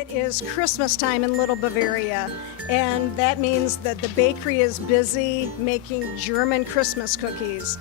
It is Christmas time in Little Bavaria, and that means that the bakery is busy making German Christmas cookies.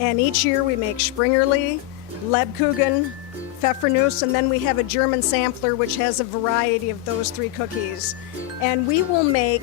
And each year we make Springerle, Lebkuchen, Pfeffernuss, and then we have a German sampler which has a variety of those three cookies. And we will make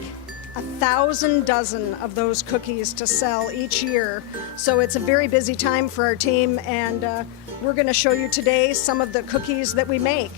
1,000 dozen of those cookies to sell each year. So it's a very busy time for our team, and we're going to show you today some of the cookies that we make.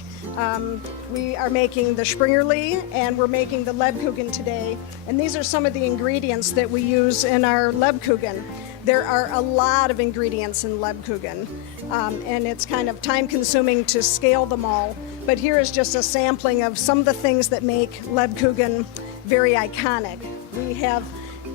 We are making the Springerle and we're making the Lebkuchen today, and these are some of the ingredients that we use in our Lebkuchen. There are a lot of ingredients in Lebkuchen, and it's kind of time consuming to scale them all, but here is just a sampling of some of the things that make Lebkuchen very iconic. We have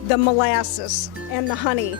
the molasses and the honey,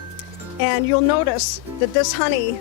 and you'll notice that this honey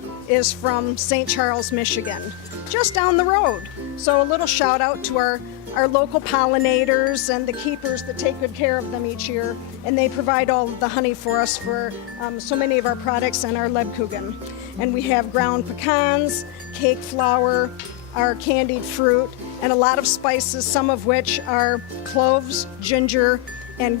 is from St. Charles, Michigan, just down the road. So a little shout out to our local pollinators and the keepers that take good care of them each year, and they provide all of the honey for us for so many of our products and our Lebkuchen. And we have ground pecans, cake flour, our candied fruit, and a lot of spices, some of which are cloves, ginger, and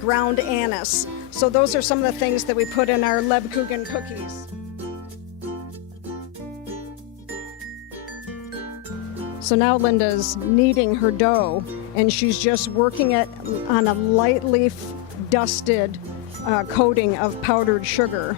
ground anise. So those are some of the things that we put in our Lebkuchen cookies. So now Linda's kneading her dough, and she's just working it on a lightly dusted coating of powdered sugar.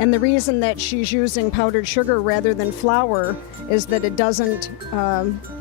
And the reason that she's using powdered sugar rather than flour is that it doesn't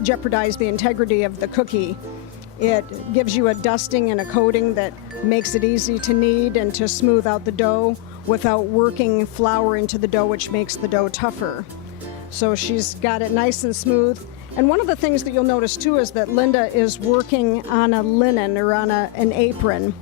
jeopardize the integrity of the cookie. It gives you a dusting and a coating that makes it easy to knead and to smooth out the dough without working flour into the dough, which makes the dough tougher. So she's got it nice and smooth. And one of the things that you'll notice too is that Linda is working on a linen or on an apron,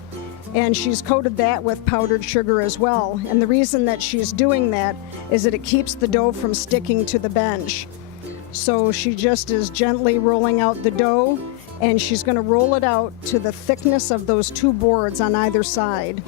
and she's coated that with powdered sugar as well. And the reason that she's doing that is that it keeps the dough from sticking to the bench. So she just is gently rolling out the dough, and she's going to roll it out to the thickness of those two boards on either side.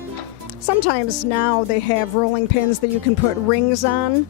Sometimes now they have rolling pins that you can put rings on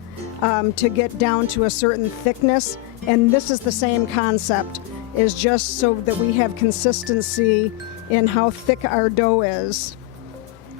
to get down to a certain thickness. And this is the same concept, is just so that we have consistency in how thick our dough is.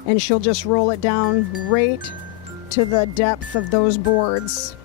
And she'll just roll it down right to the depth of those boards.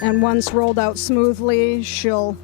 And once rolled out smoothly, she'll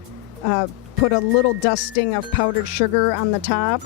put a little dusting of powdered sugar on the top.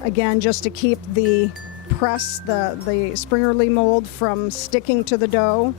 Again, just to keep the press, the Springerle mold from sticking to the dough.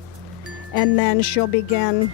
And then she'll begin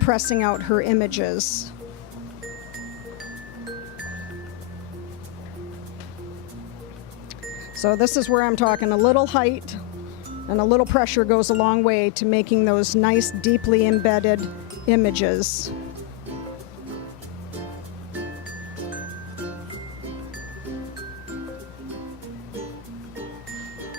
pressing out her images. So this is where I'm talking a little height and a little pressure goes a long way to making those nice, deeply embedded images.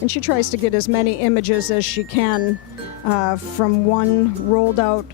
And she tries to get as many images as she can from one rolled out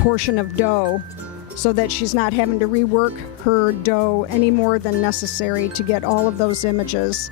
portion of dough, so that she's not having to rework her dough any more than necessary to get all of those images.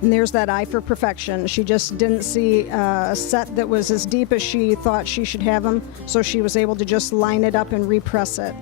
And there's that eye for perfection. She just didn't see a set that was as deep as she thought she should have them, so she was able to just line it up and repress it.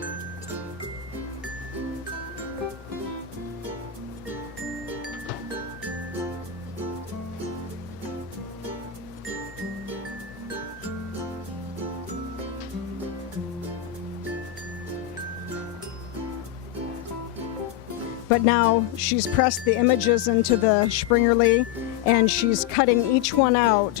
But now she's pressed the images into the Springerle, and she's cutting each one out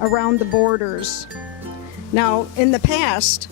around the borders. Now, in the past,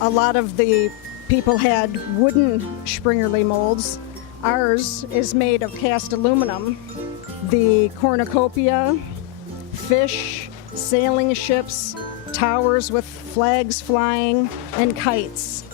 a lot of the people had wooden Springerle molds. Ours is made of cast aluminum. The cornucopia, fish, sailing ships, towers with flags flying, and kites.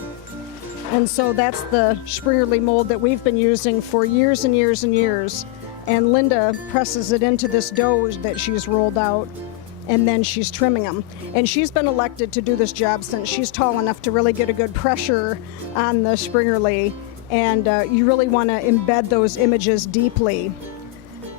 And so that's the Springerle mold that we've been using for years and years and years. And Linda presses it into this dough that she's rolled out, and then she's trimming them. And she's been elected to do this job since she's tall enough to really get a good pressure on the Springerle, and you really want to embed those images deeply.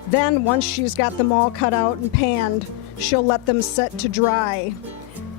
Then once she's got them all cut out and panned, she'll let them set to dry.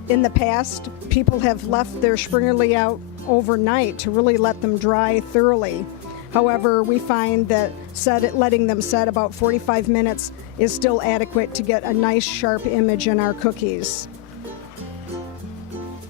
In the past, people have left their Springerle out overnight to really let them dry thoroughly. However, we find that letting them set about 45 minutes is still adequate to get a nice sharp image in our cookies.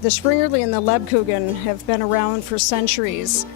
The Springerle and the Lebkuchen have been around for centuries.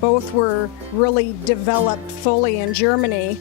Both were really developed fully in Germany,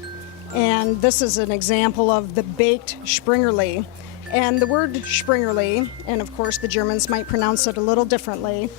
and this is an example of the baked Springerle. And the word Springerle, and of course the Germans might pronounce it a little differently,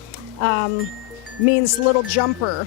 means little jumper.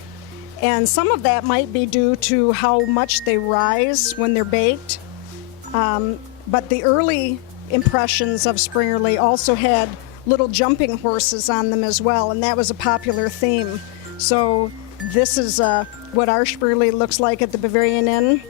And some of that might be due to how much they rise when they're baked. But the early impressions of Springerle also had little jumping horses on them as well, and that was a popular theme. So this is what our Springerle looks like at the Bavarian Inn.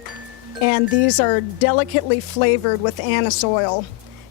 And these are delicately flavored with anise oil.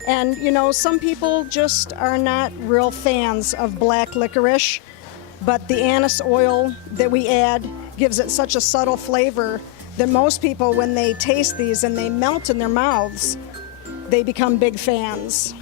And you know, some people just are not real fans of black licorice, but the anise oil that we add gives it such a subtle flavor that most people, when they taste these and they melt in their mouths, they become big fans.